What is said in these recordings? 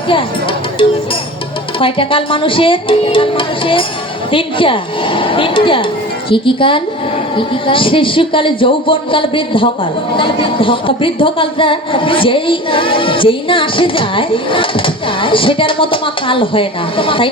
কয়টা কয়টা কাল মানুষের তিনটা তিনটা কি কি কাল শিশুকালে যৌবনকাল বৃদ্ধকাল বৃদ্ধকালটা যেই যেই না আসে যায় সেটার মতো মা কাল হয় না তাই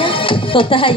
না তো তাই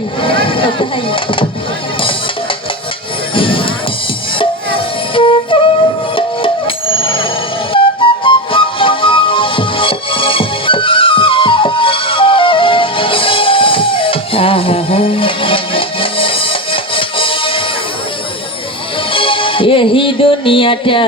यही दुनियाटा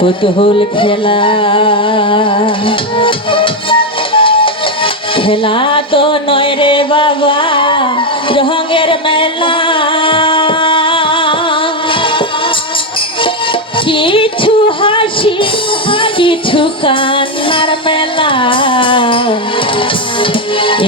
कुतूहल खेला खेला तो नय रे बाबा रंगेर मेला किछु हासि किछु कान्नार मेला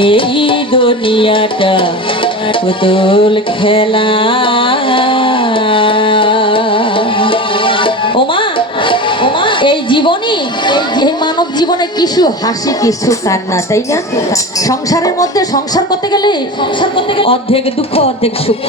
এই দুনিয়াটা পুতুল খেলা ওমা এই জীবনে এই মানব জীবনে কিছু হাসি কিছু কান্না তাই না সংসারের মধ্যে সংসার করতে গেলে অর্ধেক দুঃখ অর্ধেক সুখ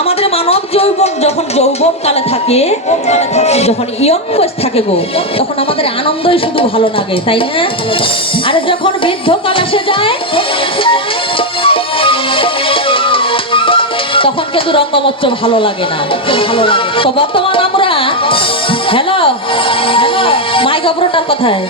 আমাদের মানব যৌবন যখন যৌবন কালে থাকে যখন ইয়ং বয়স থাকে গো তখন আমাদের আনন্দই শুধু ভালো লাগে তাই না আর যখন বৃদ্ধকাল এসে যায় তখন কিন্তু রঙ্গমঞ্চ ভালো লাগে না তো বর্তমান আমরা হ্যালো মাইক অপারেটর কোথায়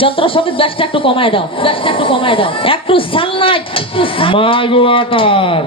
যন্ত্র সঙ্গীত ব্যাসটা একটু কমায় দাও একটু সানলাইট মাইক অপারেটর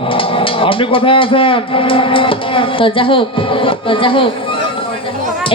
আপনি কোথায় আছেন? তো যা হোক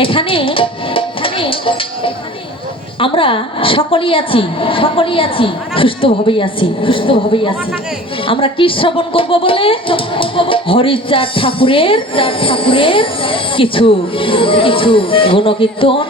এখানে আমরা সকলেই আছি সুস্থভাবেই আছি আমরা কি শ্রবণ করব বলে হরিচাঁদ ঠাকুরের কিছু গুণকীর্তন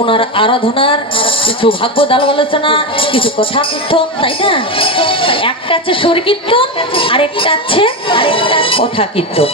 ওনার আরাধনার কিছু ভাগবত আলোচনা কিছু কথা কীর্তন তাই না একটা আছে সুর কীর্তন আরেকটা আছে কথা কীর্তন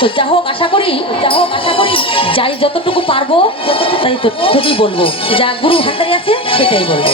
তো যা হোক আশা করি যাই যতটুকু পারবো তাই ততটুকুই বলবো যা গুরু ভান্ডারে আছে সেটাই বলবো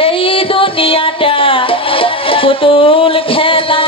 এই দুনিয়াটা পুতুল খেলা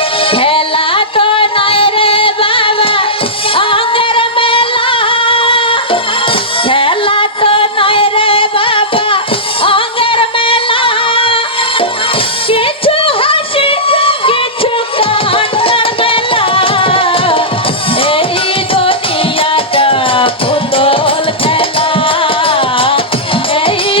এই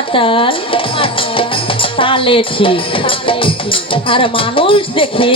মাতাল তালে ঠিক আর মানুষ দেখে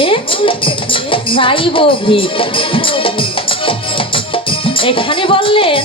যাইব ভিক। এখানে বললেন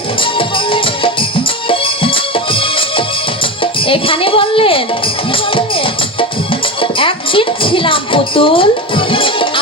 একদিন ছিলাম পুতুল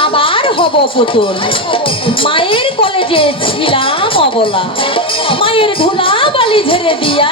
আবার হব পুতুল, মায়ের কলেজে ছিলাম অবলা, মায়ের ধুলা বালি ঝেড়ে দিয়া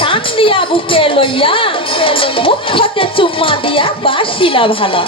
টান দিয়া বুকে লইয়া মুখতে চুম্মা দিয়া বাসিলা ভালা।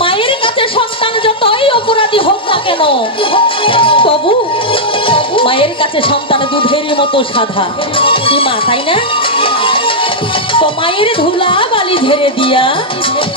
মায়ের কাছে সন্তান যতই অপরাধী হোক না কেন, তবু মায়ের কাছে সন্তান দুধের মতো সাধা। কি মা, তাই না? তো মায়ের ধুলা বালি ঝেড়ে দিয়া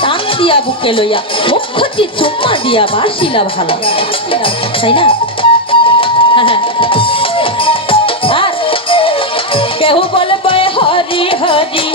টান দিয়া বুকে লইয়া মুখতে চুম্মা দিয়া বাসিলা ভালা, তাই না? আর কেউ বলবে হরি হরি,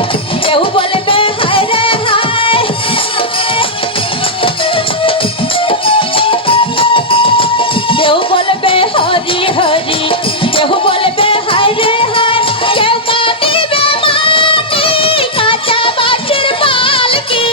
কেউ বলবে হায় রে হায়, কেউ বলবে হরি হরি, কেউ বলবে হায় রে হায়, কেউ কাঁদিবে মাটি কাঁচা বাঁশের পালকি,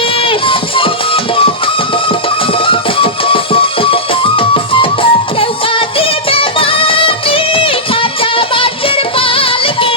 কেউ কাঁদিবে মাটি কাঁচা বাঁশের পালকি,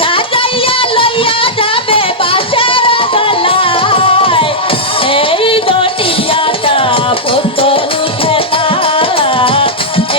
সাজাইয়া লইয়া যাবে বাঁশের গলায়। এই দুনিয়াটা পুতুল খেলা,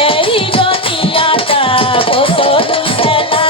এই দুনিয়াটা পুতুল খেলা,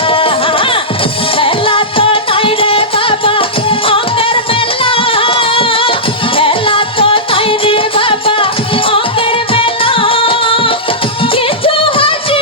খেলা তো নাই রে বাবা অঙ্গের মেলা, খেলা তো নাই রে বাবা অঙ্গের মেলা, কিছু হাসি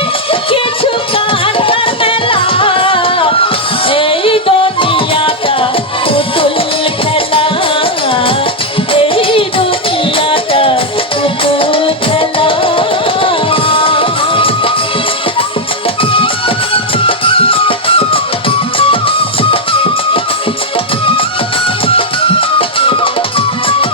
কিছু কান্নার মেলা। এই দুনিয়াটা পুতুল খেলা, এই দুনিয়াটা পুতুল খেলা।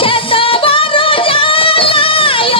সে তো বড় জ্বালা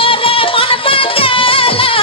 ওরে মন পাগলা,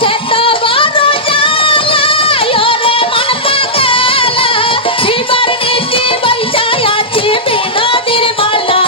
সে তো বড় জ্বালা ওরে মন পাগলা, বিবার নীতি বৈশাই আছি বিনোদির মালা।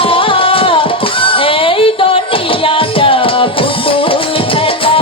এই দুনিয়াটা পুতুল খেলা,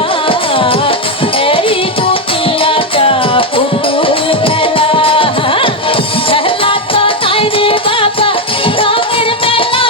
এই দুনিয়াটা পুতুল খেলা, খেলা তো নাই রে বাবা রঙের মেলা,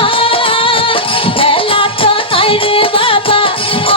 খেলা তো নাই রে বাবা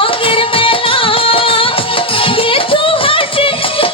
অঙ্গের মেলা, কিছু হাসি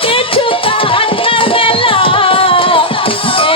কিছু কান্নার মেলা।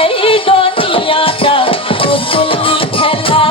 এই দুনিয়াটা পুতুল খেলা,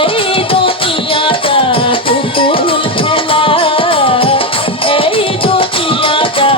এই দুনিয়াটা পুতুল খেলা, এই দুনিয়াটা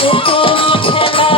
পুতুল খেলা,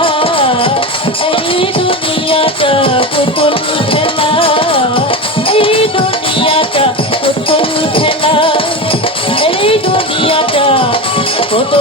এই দুনিয়াটা পুতুল খেলা, এই দুনিয়াটা পুতুল খেলা, এই দুনিয়াটা পুতুল